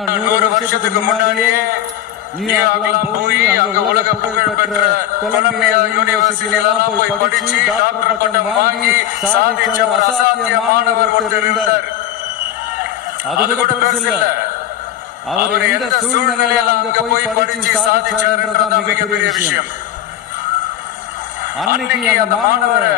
100 வருஷத்துக்கு முன்னாடியே நியூயார்க்லாம் போய் அங்க உலக புகழ் பெற்ற கொலம்பியா யூனிவர்சிட்டில எல்லாம் போய் படிச்சு டாக்டர் பட்டம் வாங்கி சாதிச்ச ஒரு அசாத்தியமானவர் ஒருத்தர் இருந்தார். அது கூட பெருசு இல்ல, அவர் எந்த சூழ்நிலையில அங்க போய் படிச்சு சாதிச்சாருன்றதான் மிகப்பெரிய விஷயம். அன்னைக்கு அந்த மாணவரை,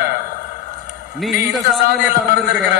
நீ இந்த சாதியில பிறந்திருக்கிற,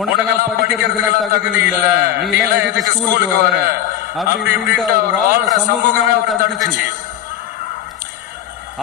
உனக்கெல்லாம் படிக்கிறதுக்கெல்லாம் தகுதி இல்ல, நீ எல்லாம் எதுக்கு ஸ்கூலுக்கு வர அப்படி இப்படின்ட்டு அவர் வாழ்ற சமூகமே அவரை தடுத்துச்சு.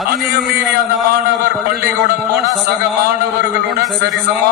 அதையும் மீறி அந்த மாணவர் பள்ளிக்கூடம் போன சக மாணவர்களுடன் சரிசமா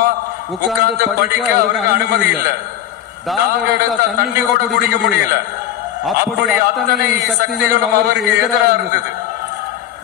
உட்கார்ந்து படிக்க அவருக்கு அனுமதி இல்ல. தாக எடுத்த தண்ணி கூட குடிக்க முடியல. அப்படி அத்தனை சக்திகளும் அவருக்கு எதிராக இருந்தது.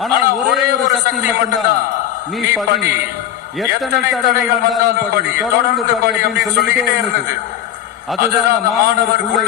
ஆனா ஒரே ஒரு சக்தி மட்டும்தான், நீ படி, எத்தனை தடைகள் வந்தாலும் படி, தொடர்ந்து படி அப்படின்னு சொல்லிக்கிட்டே இருந்தது. அதுதான் அந்த மாணவர்